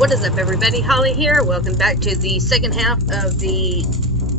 What is up, everybody? Holly here. Welcome back to the second half of the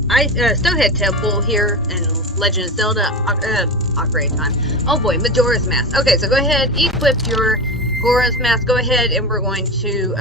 Snowhead Temple here in Legend of Zelda Ocarina of Time. Oh boy, Majora's Mask. Okay, so go ahead, equip your Gora's Mask. Go ahead, and we're going to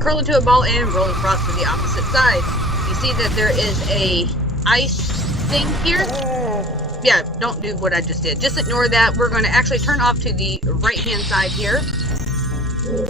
curl into a ball and roll across to the opposite side. You see that there is a ice thing here? Yeah, don't do what I just did. Just ignore that. We're going to actually turn off to the right-hand side here.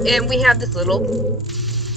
And we have this little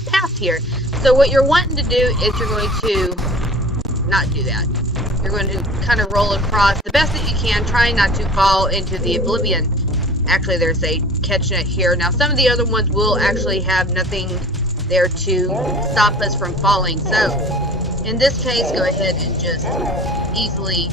path here. So what you're wanting to do is you're going to not do that. You're going to kind of roll across the best that you can, trying not to fall into the oblivion. Actually, there's a catch net here. Now, some of the other ones will actually have nothing there to stop us from falling. So, in this case, go ahead and just easily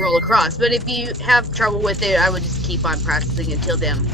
roll across. But if you have trouble with it, I would just keep on practicing until then.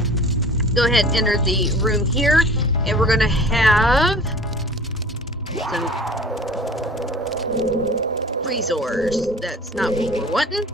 Go ahead and enter the room here, and we're going to have some freezers. That's not what we're wanting.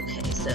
Okay, so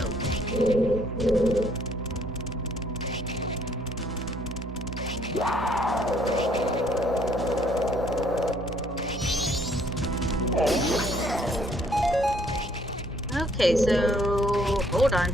okay, so hold on.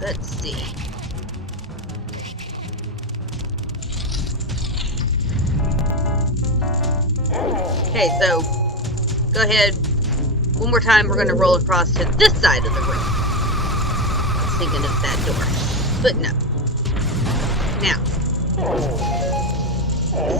Let's see. Okay, so go ahead. One more time, we're going to roll across to this side of the room. I was thinking of that door, but no. Now,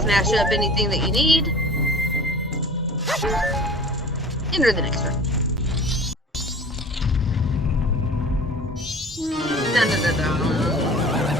smash up anything that you need. Enter the next room.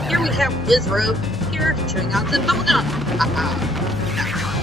Here we have Wizard here chewing on some bubblegum.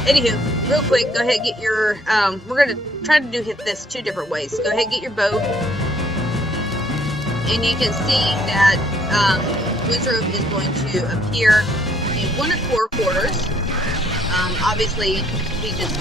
Anywho, real quick, go ahead and get your, we're going to try to hit this two different ways. Go ahead and get your bow. And you can see that Wizard is going to appear in one of four quarters. Obviously, he just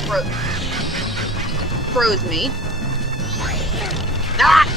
froze me. Ah!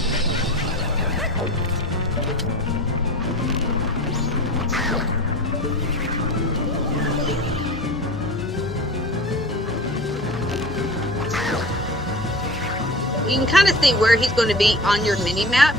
You can kind of see where he's going to be on your mini-map.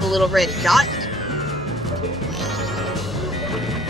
The little red dot.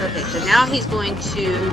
Okay, so now he's going to...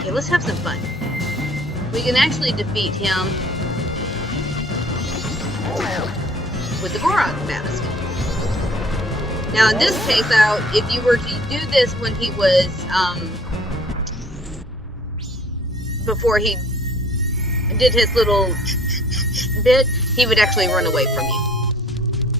Okay, let's have some fun. We can actually defeat him with the Gora's Mask. Now, in this case, if you were to do this when he was, before he did his little bit, he would actually run away from you.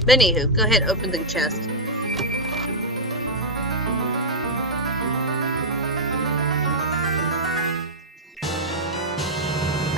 But anywho, go ahead and open the chest.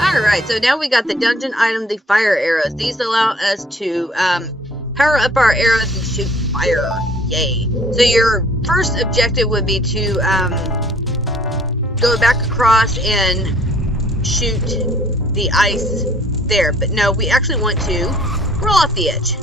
Alright, so now we got the dungeon item, the fire arrows. These allow us to power up our arrows and shoot fire. Yay. So your first objective would be to go back across and shoot the ice there. But no, we actually want to roll off the edge.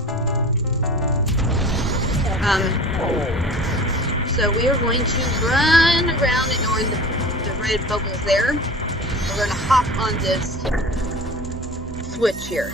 So we are going to run around ignoring the red bubbles there. We're going to hop on this switch here.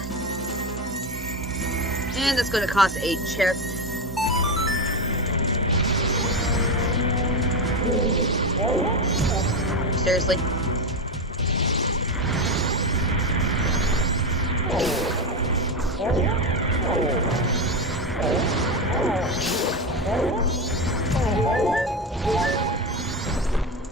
And that's going to cost a chest. Seriously?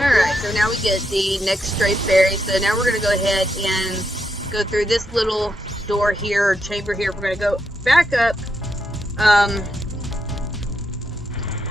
Alright, so now we get the next stray fairy. So now we're going to go ahead and go through this little door here, or chamber here. We're going to go back up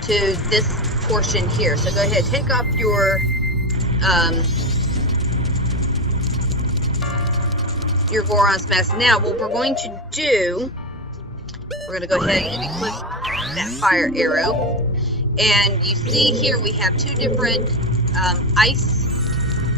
to this portion here. So go ahead, take off your Gora's Mask. Now, what we're going to do, we're going to go ahead and equip that fire arrow. And you see here we have two different ice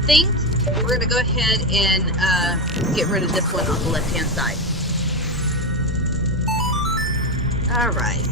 things. We're going to go ahead and get rid of this one on the left-hand side. Alright.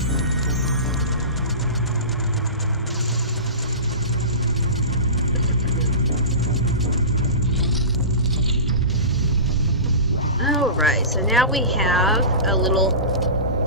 Alright, so now we have a little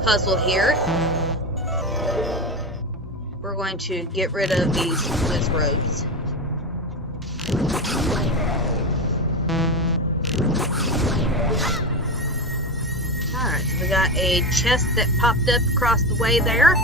puzzle here. We're going to get rid of these Liz robes. Alright, so we got a chest that popped up across the way there.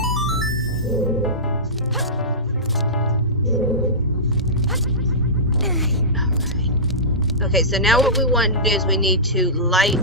Alright. Okay, so now what we want to do is we need to light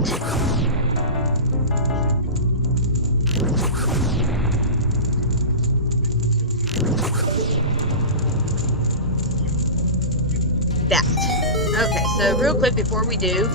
that. Okay, so real quick before we do,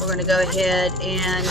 we're going to go ahead and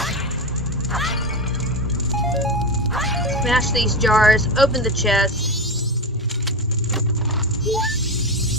smash these jars, open the chest,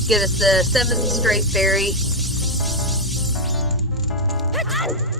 get us the 7th stray fairy.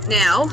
Now,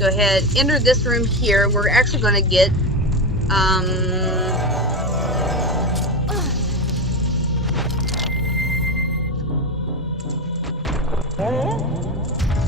go ahead, enter this room here. We're actually going to get,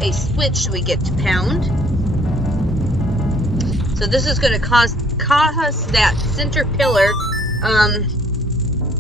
a switch we get to pound. So this is going to cause that center pillar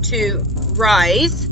to rise.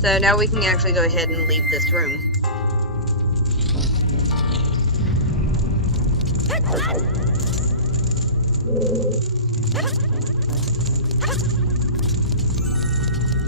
So now we can actually go ahead and leave this room.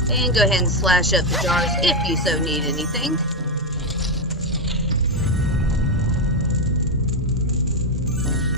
And go ahead and slash up the jars if you so need anything.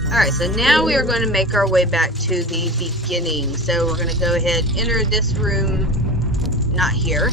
Alright, so now we are going to make our way back to the beginning. So we're going to go ahead and enter this room, not here.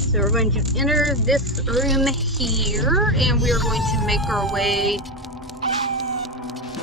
So we're going to enter this room here, and we are going to make our way,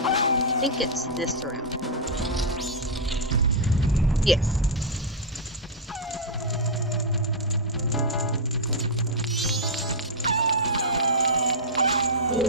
I think it's this room. Yes. I'm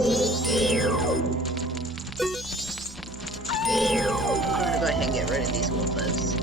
going to go ahead and get rid of these wolfos.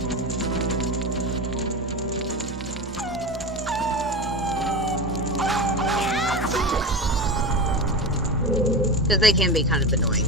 Because they can be kind of annoying.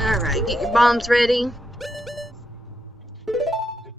Alright, get your bombs ready.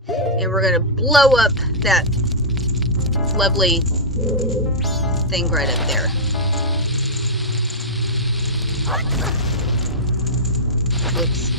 And we're going to blow up that lovely thing right up there. Oops.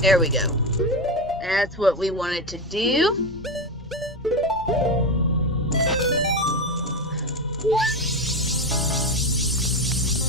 There we go. That's what we wanted to do.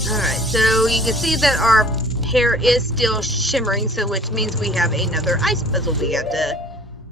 Alright, so you can see that our hair is still shimmering, so which means we have another ice puzzle we have to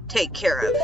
take care of.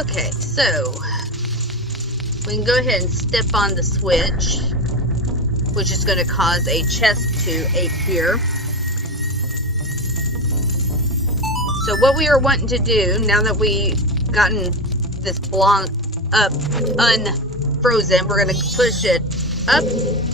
Okay, so we can go ahead and step on the switch, which is going to cause a chest to appear. So what we are wanting to do, now that we've gotten this block up unfrozen, we're going to push it up,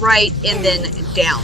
right, and then down.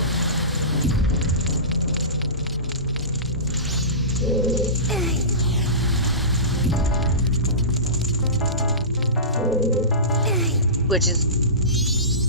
Which is,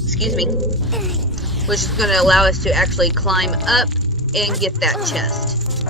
excuse me, which is going to allow us to actually climb up and get that chest.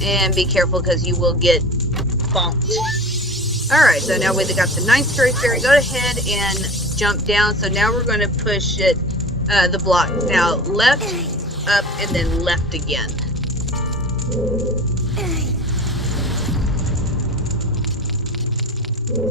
And be careful because you will get bumped. Alright, so now we've got the 9th stray fairy. Go ahead and jump down. So now we're going to push it, the block. Now left, up, and then left again. Alright.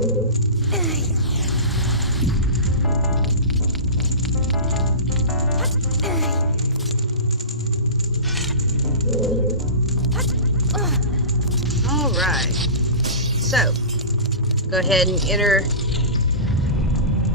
So, go ahead and enter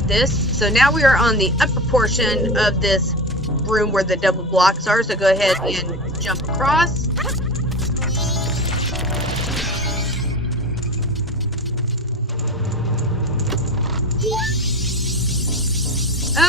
this. So now we are on the upper portion of this room where the double blocks are. So go ahead and jump across.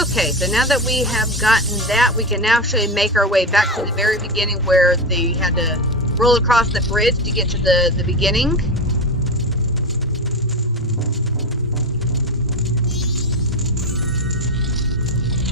Okay, so now that we have gotten that, we can now actually make our way back to the very beginning where they had to roll across the bridge to get to the beginning.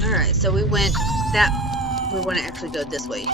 Alright, so we want to actually go this way.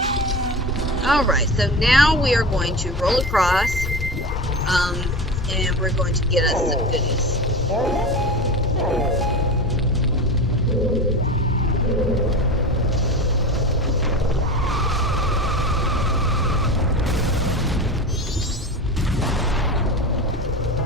Alright, so now we are going to roll across, and we're going to get us some goodies.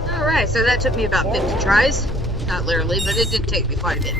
Alright, so that took me about 50 tries. Not literally, but it did take me quite a bit.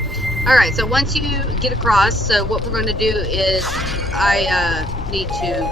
Alright, so once you get across, so what we're going to do is I need to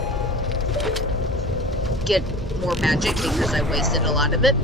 get more magic because I wasted a lot of it.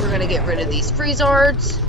We're going to get rid of these freezards.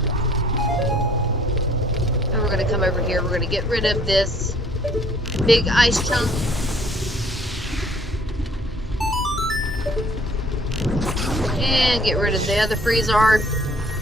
And we're going to come over here. We're going to get rid of this big ice chunk. And get rid of the other freezard,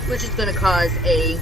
which is going to cause a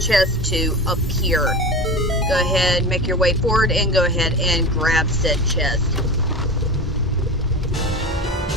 chest to appear. Go ahead, make your way forward, and go ahead and grab said chest.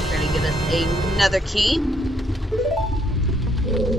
We're going to give us another key.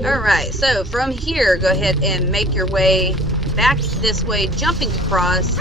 Alright, so from here, go ahead and make your way back this way, jumping across,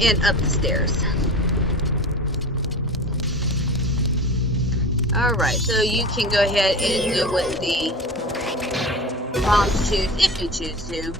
and up the stairs. Alright, so you can go ahead and deal with the bombs if you choose to.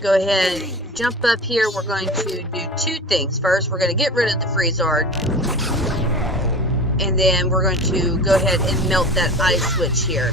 Go ahead, jump up here. We're going to do two things. First, we're going to get rid of the freezard. And then we're going to go ahead and melt that ice switch here.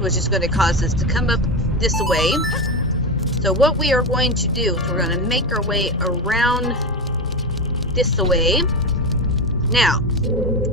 Which is going to cause us to come up this way. So what we are going to do is we're going to make our way around this way. Now,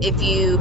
if you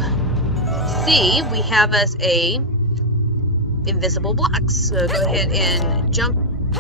see, we have us a invisible blocks. So go ahead and jump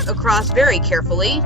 across very carefully.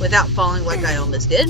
Without falling like I almost did.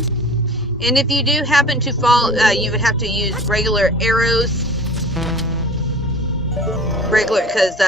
And if you do happen to fall, you would have to use regular arrows. Because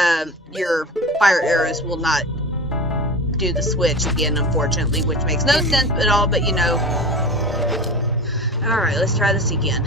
your fire arrows will not do the switch again, unfortunately, which makes no sense at all, but you know. Alright, let's try this again.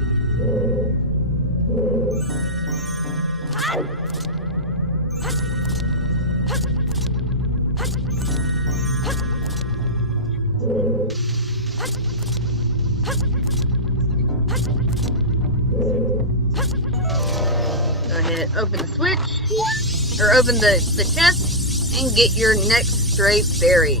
Open the switch, or open the chest, and get your next stray berry.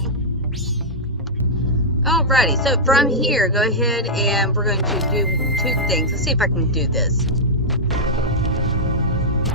Alrighty, so from here, go ahead and we're going to do two things. Let's see if I can do this.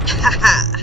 Haha!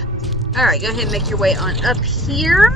Alright, go ahead and make your way on up here.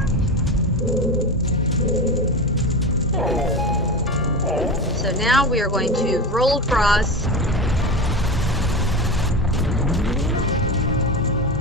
So now we are going to roll across.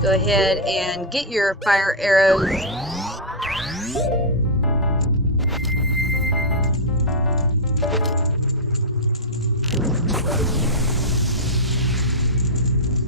Go ahead and get your fire arrows.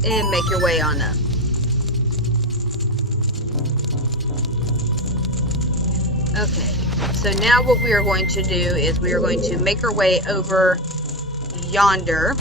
And make your way on up. Okay, so now what we are going to do is we are going to make our way over yonder.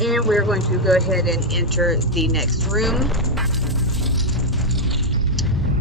And we're going to go ahead and enter the next room.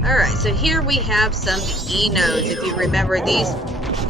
Alright, so here we have some E-nodes. If you remember, these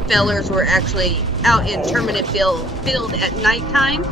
fellers were actually out in Terminate Field at nighttime.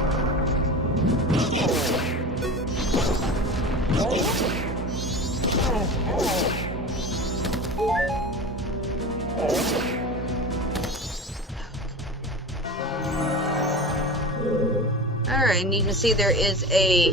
Alright, and you can see there is a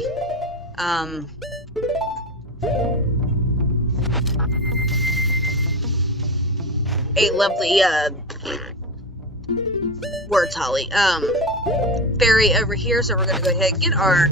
lovely words, Holly, fairy over here, so we're gonna go ahead and get our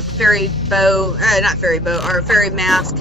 fairy bow, not fairy bow, our fairy mask.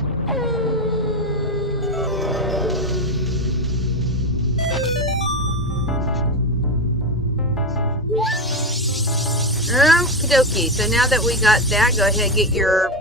Okie dokie, so now that we got that, go ahead and get your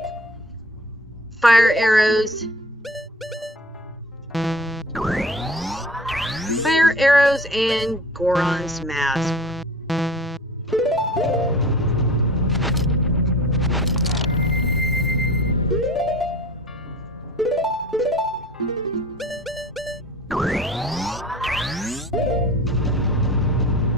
fire arrows. Fire arrows and Goron's mask.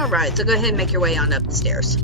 Alright, so go ahead and make your way on up the stairs.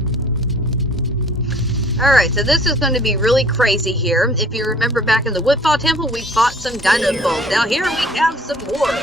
Alright, so this is going to be really crazy here. If you remember back in the Woodfall Temple, we fought some Dino Bulls. Now here we have some more.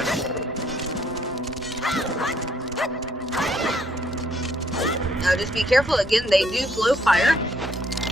Now just be careful, again, they do blow fire.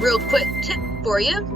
Real quick tip for you.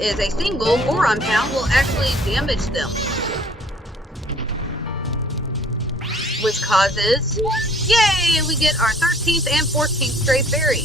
Is a single Goron pound will actually damage them. Which causes, yay, we get our 13th and 14th stray fairy,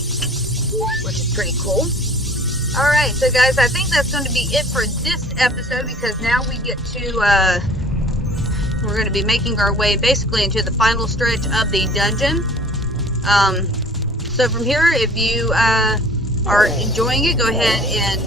which is pretty cool. Alright, so guys, I think that's going to be it for this episode, because now we get to, we're going to be making our way basically into the final stretch of the dungeon. So from here, if you are enjoying it, go ahead and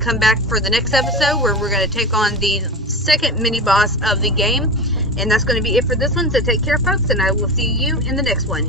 come back for the next episode, where we're going to take on the second mini-boss of the game. And that's going to be it for this one, so take care, folks, and I will see you in the next one.